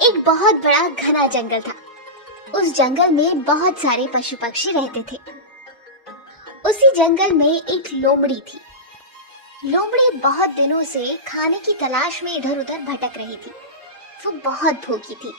एक बहुत बड़ा घना जंगल था। उस जंगल में बहुत सारे पशु पक्षी रहते थे। उसी जंगल में एक लोमड़ी थी। लोमड़ी बहुत दिनों से खाने की तलाश में इधर उधर भटक रही थी। वो बहुत भूखी थी।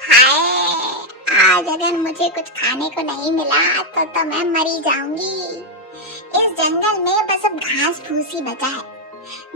हाय, आज अगर मुझे कुछ खाने को नहीं मिला तो मैं मरी जाऊंगी। इस जंगल में बस अब घास फूस ही बचा है।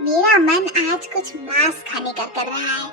मेरा मन आज कुछ मांस खाने का कर रहा है,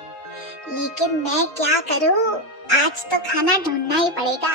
लेकिन मैं क्या करूं? आज तो खाना ढूंढना ही पड़ेगा।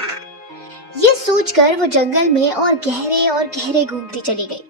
ये सोचकर वो जंगल में और गहरे घूमती चली गई।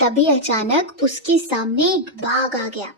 तभी अचानक उसके सामने एक बाघ आ गया।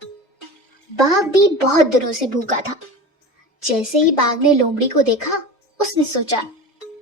बाघ भी बहुत दिनों से भूखा था। जैसे ही बाघ ने लोमड़ी को देखा, उसने सोचा,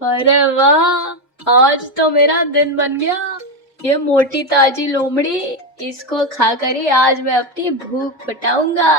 अरे वाह, आज तो मेरा दिन बन गया। ये मोटी ताजी लोमड़ी, इसको खाकर ही आज मैं अपनी भूख मिटाऊंगा।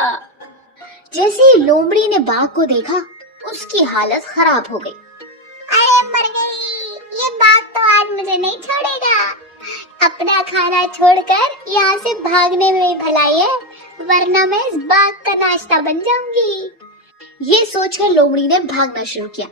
जैसे ही लोमड़ी ने बाघ को देखा, उसकी हालत खराब हो गई। अरे मर गई, ये बाघ तो आज मुझे नहीं छोड़ेगा। अपना खाना छोड़कर यहाँ से भागने में ही भलाई है, वरना मैं इस बाघ का नाश्ता बन जाऊंगी। ये सोचकर लोमड़ी ने भागना शुरू किया।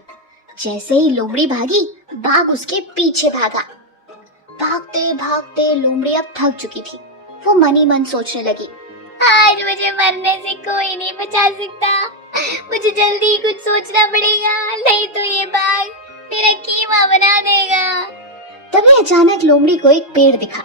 जैसे ही लोमड़ी भागी, बाघ उसके पीछे भागा। भागते भागते लोमड़ी अब थक चुकी थी। वो मन ही मन सोचने लगी, आज मुझे मरने से कोई नहीं बचा सकता। मुझे जल्दी कुछ सोचना पड़ेगा, नहीं तो ये बाघ मेरा कीमा बना देगा। तभी अचानक लोमड़ी को एक पेड़ दिखा।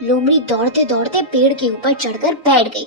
लोमड़ी दौड़ते दौड़ते पेड़ के ऊपर चढ़कर बैठ गई।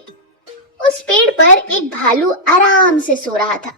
उस पेड़ पर एक भालू आराम से सो रहा था।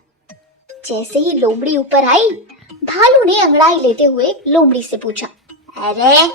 जैसे ही लोमड़ी ऊपर आई, भालू ने अंगड़ाई लेते हुए लोमड़ी से पूछा, अरे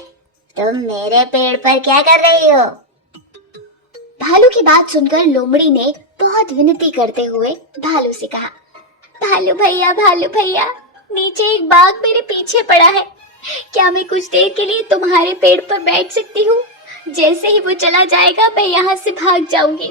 तुम मेरे पेड़ पर क्या कर रही हो? भालू की बात सुनकर लोमड़ी ने बहुत विनती करते हुए भालू से कहा, भालू भैया, नीचे एक बाघ मेरे पीछे पड़ा है। क्या मैं कुछ देर के लिए तुम्हारे पेड़ पर बैठ सकती हूँ? जैसे ही वो चला जाएगा मैं यहाँ से भाग जाऊंगी,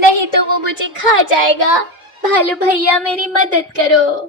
नहीं तो वो मुझे खा जाएगा। भालू भैया मेरी मदद करो।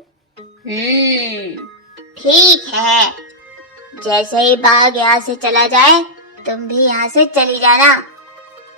ठीक है, जैसे ही बाघ यहाँ से चला जाए तुम भी यहाँ से चली जाना।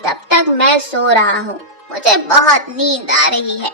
तब तक मैं सो रहा हूँ, मुझे बहुत नींद आ रही है।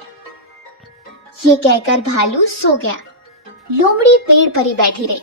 ये कहकर भालू सो गया। लोमड़ी पेड़ पर ही बैठी रही।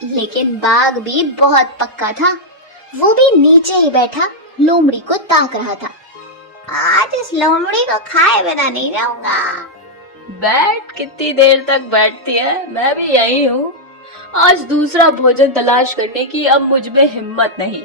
लेकिन बाघ भी बहुत पक्का था। वो भी नीचे ही बैठा लोमड़ी को ताक रहा था। आज इस लोमड़ी को खाए बिना नहीं रहूंगा। बैठ, कितनी देर तक बैठती है? मैं भी यही हूँ। आज दूसरा भोजन तलाश करने की अब मुझ में हिम्मत नहीं।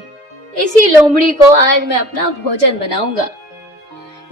इसी लोमड़ी को आज मैं अपना भोजन बनाऊंगा।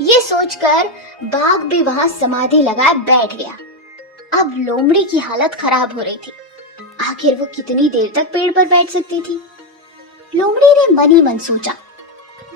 ये सोचकर बाघ भी वहां समाधि लगाए बैठ गया। अब लोमड़ी की हालत खराब हो रही थी। आखिर वो कितनी देर तक पेड़ पर बैठ सकती थी? लोमड़ी ने मन ही मन सोचा,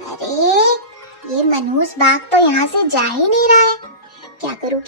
अरे ये मनहूस बाघ तो यहाँ से जा ही नहीं रहा है। क्या करूं?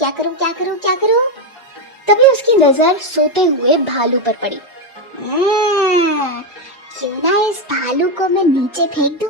तभी उसकी नजर सोते हुए भालू पर पड़ी। क्यों ना इस भालू को मैं नीचे फेंक दूं?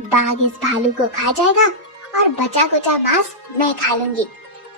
बाघ इस भालू को खा जाएगा और बचा कुचा मांस मैं खा लूंगी।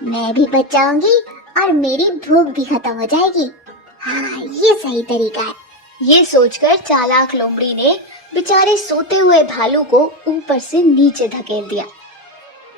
मैं भी बच जाऊंगी और मेरी भूख भी खत्म हो जाएगी। हाँ, ये सही तरीका है। ये सोचकर चालाक लोमड़ी ने बेचारे सोते हुए भालू को ऊपर से नीचे धकेल दिया।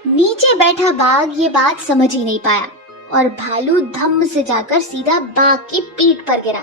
नीचे बैठा बाघ ये बात समझ ही नहीं पाया और भालू धम्म से जाकर सीधा बाघ की पीठ पर गिरा।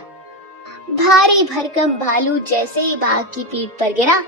भारी भरकम भालू जैसे ही बाघ की पीठ पर गिरा,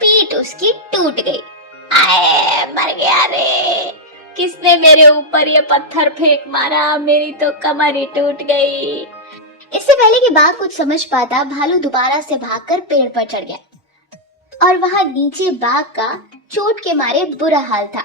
पीठ उसकी टूट गई। आए, मर गया रे। किसने मेरे ऊपर ये पत्थर फेंक मारा? मेरी तो कमर ही टूट गई। इससे पहले कि बाघ कुछ समझ पाता, भालू दोबारा से भागकर पेड़ पर चढ़ गया और वहां नीचे बाघ का चोट के मारे बुरा हाल था।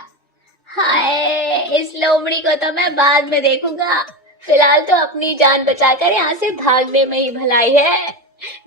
हाय, इस लोमड़ी को तो मैं बाद में देखूंगा। फिलहाल तो अपनी जान बचाकर यहाँ से भागने में ही भलाई है,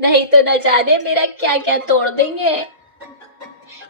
नहीं तो न जाने मेरा क्या क्या तोड़ देंगे।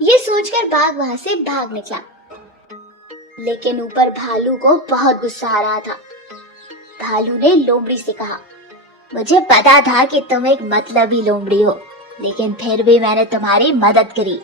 ये सोचकर बाघ वहां से भाग निकला। लेकिन ऊपर भालू को बहुत गुस्सा आ रहा था। भालू ने लोमड़ी से कहा, मुझे पता था कि तुम एक मतलबी लोमड़ी हो, लेकिन फिर भी मैंने तुम्हारी मदद करी।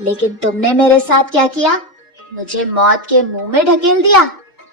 लेकिन तुमने मेरे साथ क्या किया? मुझे मौत के मुंह में ढकेल दिया।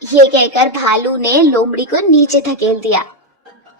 ये कहकर भालू ने लोमड़ी को नीचे धकेल दिया।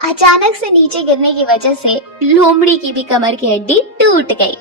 अचानक से नीचे गिरने की वजह से लोमड़ी की भी कमर की हड्डी टूट गई।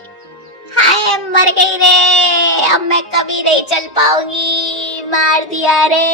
हाय मर गई रे, अब मैं कभी नहीं चल पाऊंगी, मार दिया रे।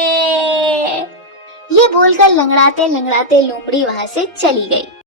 ये बोलकर लंगड़ाते लंगड़ाते लोमड़ी वहां से चली गई।